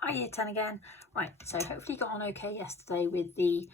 Hi, Year 10 again. Right, so hopefully you got on okay yesterday with the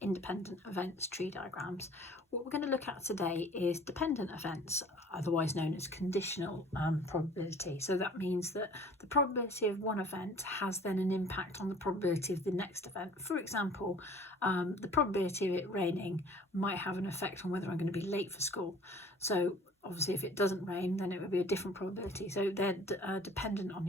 independent events tree diagrams. What we're going to look at today is dependent events, otherwise known as conditional probability. So that means that the probability of one event has then an impact on the probability of the next event. For example, the probability of it raining might have an effect on whether I'm going to be late for school. So obviously if it doesn't rain, then it would be a different probability. So they're dependent on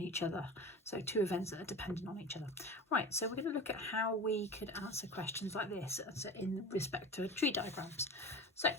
each other. So two events that are dependent on each other. Right, so we're going to look at how we could answer questions like this in respect to tree diagrams. So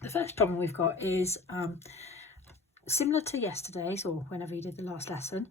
the first problem we've got is similar to yesterday's, or whenever you did the last lesson.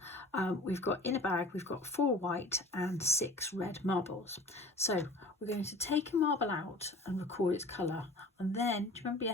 We've got in a bag, we've got 4 white and 6 red marbles. So we're going to take a marble out and record its colour. And then, do you remember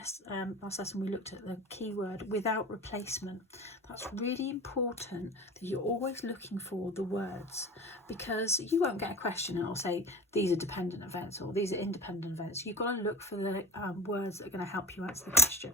last lesson we looked at the keyword without replacement? That's really important that you're always looking for the words, because you won't get a question and it'll say these are dependent events or these are independent events. You've got to look for the words that are going to help you answer the question.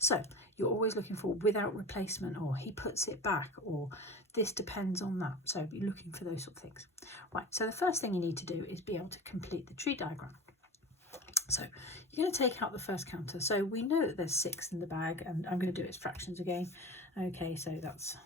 So you're always looking for without replacement, or he puts it back, or this depends on that. So you're looking for those sort of things. Right, so the first thing you need to do is be able to complete the tree diagram. So you're going to take out the first counter. So we know that there's 6 in the bag, and I'm going to do it as fractions again. Okay, so that's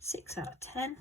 6 out of 10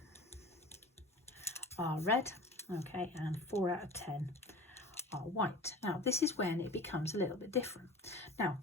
are red. Okay, and 4 out of 10 are white. Now this is when it becomes a little bit different. Now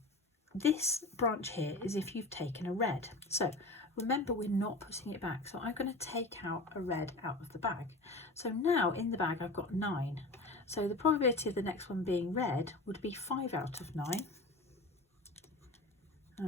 this branch here is if you've taken a red. So remember, we're not putting it back. So I'm going to take out a red out of the bag. So now in the bag I've got 9. So the probability of the next one being red would be 5 out of 9.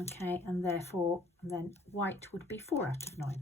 Okay, and therefore, then white would be 4 out of 9.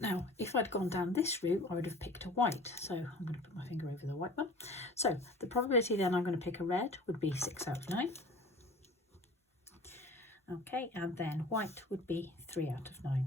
Now, if I'd gone down this route, I would have picked a white. So I'm going to put my finger over the white one. So the probability then I'm going to pick a red would be 6 out of 9. Okay, and then white would be 3 out of 9.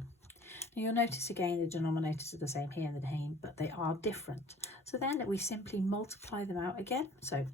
Now you'll notice again the denominators are the same here and the name, but they are different. So then we simply multiply them out again. So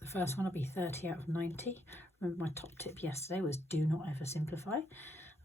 the first one will be 30 out of 90. Remember, my top tip yesterday was do not ever simplify.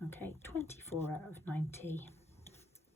Okay, 24 out of 90,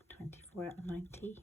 24 out of 90,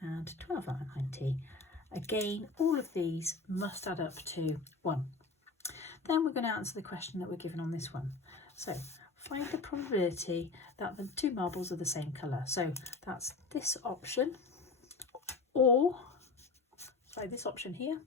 and 12 out of 90. Again, all of these must add up to 1. Then we're going to answer the question that we're given on this one. So find the probability that the 2 marbles are the same colour. So that's this option, or so this option here,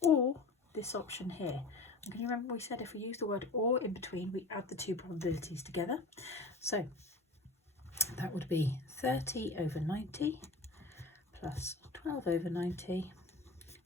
or this option here. And can you remember we said if we use the word or in between, we add the 2 probabilities together? So that would be 30 over 90 plus 12 over 90,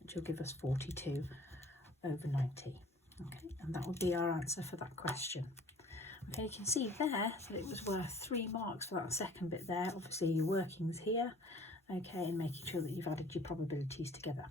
which will give us 42 over 90. Okay, and that would be our answer for that question. Okay, you can see there that it was worth 3 marks for that second bit there. Obviously your workings here, okay, and making sure that you've added your probabilities together.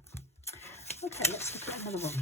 Okay, let's look at another one.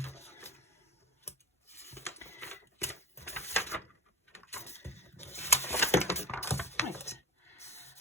Right,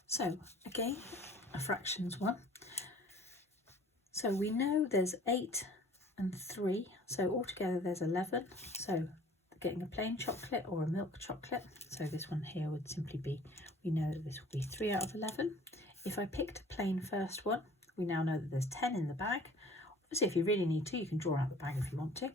so again, a fractions one. So we know there's 8 and 3, so altogether there's 11. So getting a plain chocolate or a milk chocolate. So this one here would simply be, we know that this would be 3 out of 11. If I picked a plain first one, we now know that there's 10 in the bag. Obviously, if you really need to, you can draw out the bag if you want to.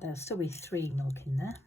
There'll still be 3 milk in there.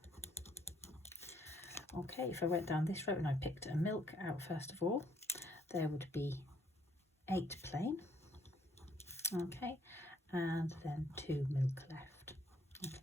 Okay, if I went down this road and I picked a milk out first of all, there would be 8 plain. Okay, and then 2 milk left. Okay.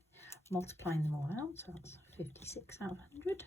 Multiplying them all out, so that's 56 out of 100,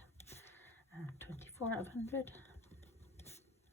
and 24 out of 100,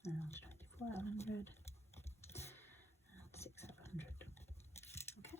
and 24 out of 100, and 6 out of 100. Okay,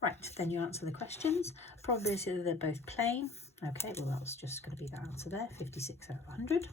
right, then you answer the questions. Probability that they're both plain. Okay, well that's just going to be the answer there, 56 out of 100.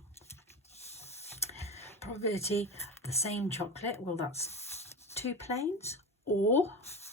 Probability the same chocolate, well that's 2 plains or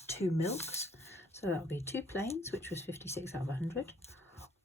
2 milks. So that would be 2 plains, which was 56 out of 100,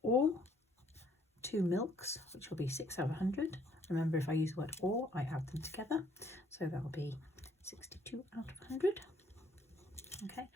or 2 milks, which will be 6 out of 100. Remember, if I use the word or, I add them together. So that will be 62 out of 100. Okay,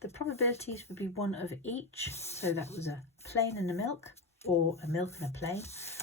the probabilities would be one of each. So that was a plain and a milk, or a milk and a plain.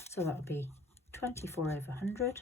So that would be 24 over 100,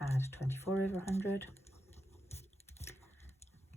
add 24 over 100.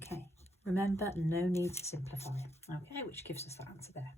Okay, remember, no need to simplify. Okay, which gives us that answer there.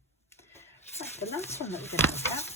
Right, the last one that we're going to look at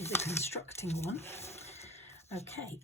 is a constructing one. Okay,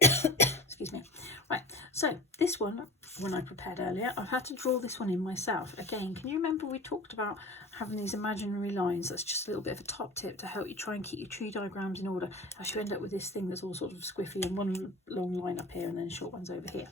excuse me. Right, so this one, when I prepared earlier, I've had to draw this one in myself. Again, can you remember we talked about having these imaginary lines? That's just a little bit of a top tip to help you try and keep your tree diagrams in order, as you end up with this thing that's all sort of squiffy and one long line up here and then short ones over here.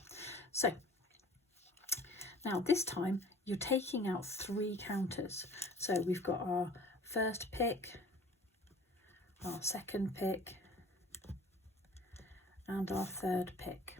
So now this time you're taking out 3 counters. So we've got our first pick, our second pick, and our third pick.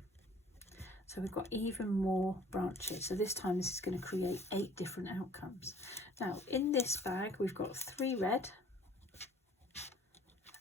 So we've got even more branches. So this time this is going to create 8 different outcomes. Now in this bag we've got 3 red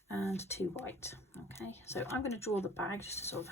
and 2 white. Okay, so I'm going to draw the bag just to sort of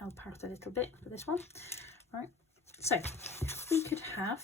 help out a little bit for this one. Right, so we could have,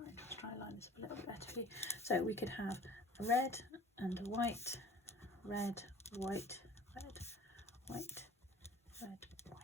let's try to line this up a little bit better for you. So we could have a red and a white, red, white, red, white, red, white.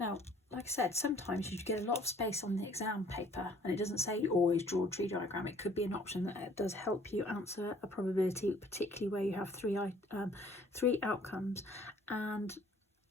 Now, like I said, sometimes you get a lot of space on the exam paper and it doesn't say you always draw a tree diagram. It could be an option that does help you answer a probability, particularly where you have 3 outcomes and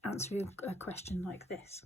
answer a question like this.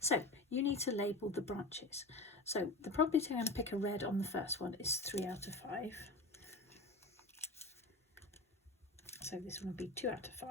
So you need to label the branches. So the probability I'm going to pick a red on the first one is 3 out of 5. So this one will be 2 out of 5.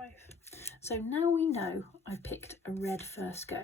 So now we know I picked a red first go.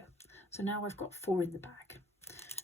So now I've got 4 in the bag.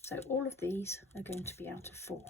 So all of these are going to be out of 4.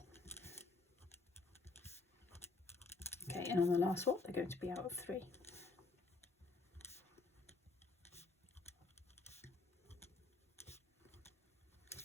Okay, and on the last one, they're going to be out of 3.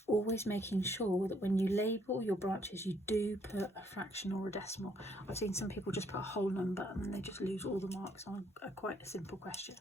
Always making sure that when you label your branches, you do put a fraction or a decimal. I've seen some people just put a whole number and then they just lose all the marks on quite a simple question.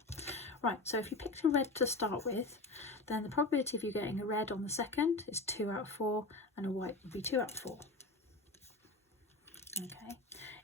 Right, so if you picked a red to start with, then the probability of you getting a red on the second is 2 out of 4 and a white would be 2 out of 4. Okay,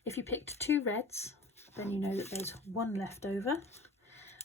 if you picked 2 reds, then you know that there's 1 left over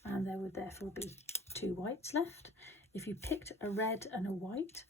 and there would therefore be 2 whites left. If you picked a red and a white,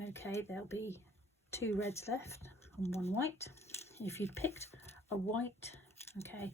okay, there'll be 2 reds left and 1 white. If you'd picked a white, okay,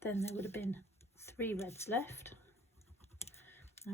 then there would have been 3 reds left.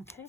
Okay,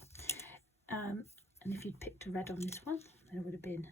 and if you'd picked a red on this one, there would have been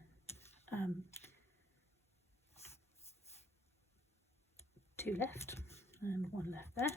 2 left and 1 left there.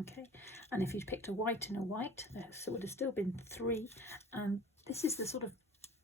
Okay, and if you'd picked a white and a white, there would have still been 3. And this is the sort of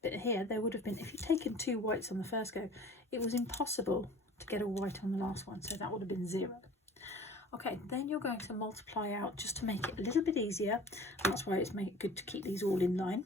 bit here, there would have been, if you'd taken 2 whites on the first go, it was impossible to get a white on the last one, so that would have been 0. Okay, then you're going to multiply out just to make it a little bit easier. That's why it's good to keep these all in line.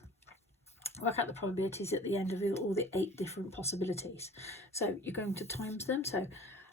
Work out the probabilities at the end of all the 8 different possibilities. So you're going to times them. So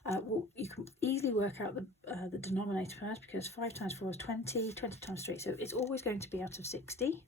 well, you can easily work out the denominator first, because 5 times 4 is 20, 20 times 3. So it's always going to be out of 60.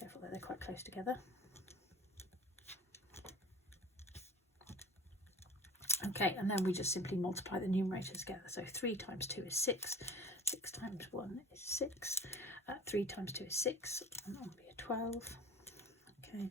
Careful that they're quite close together. Okay, and then we just simply multiply the numerators together. So 3 times 2 is 6, 6 times 1 is 6, 3 times 2 is 6, and that will be a 12. Okay,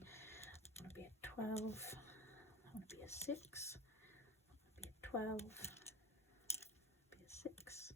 that will be a 12, that will be a 6, that will be a 12, be a 6,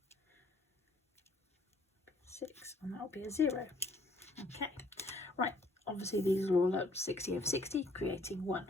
be a 6, and that will be a 0. Okay, right, obviously these are all up 60 over 60, creating 1.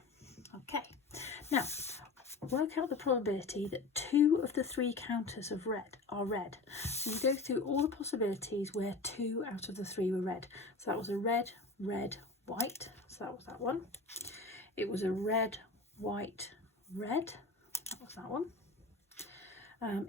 Okay, now work out the probability that 2 of the 3 counters of red are red. So you go through all the possibilities where 2 out of the 3 were red. So that was a red, red, white. So that was that one. It was a red, white, red. That was that one.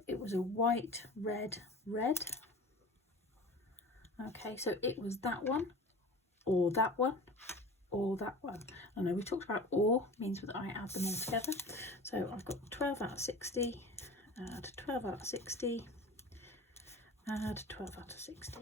It was a white, red, red. Okay, so it was that one, or that one, or that one. I know we talked about or means that I add them all together. So I've got 12 out of 60, add 12 out of 60, add 12 out of 60.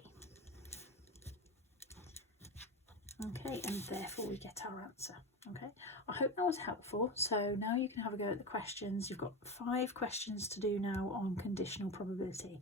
Okay, and therefore we get our answer. Okay, I hope that was helpful. So now you can have a go at the questions. You've got 5 questions to do now on conditional probability.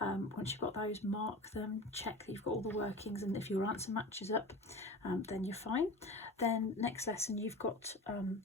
Once you've got those, mark them, check that you've got all the workings, and if your answer matches up, then you're fine. Then next lesson you've got an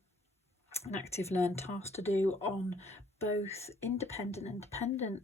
active learn task to do on both independent and dependent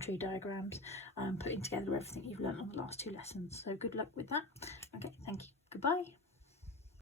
tree diagrams, putting together everything you've learned on the last 2 lessons. So good luck with that. Okay, thank you. Goodbye.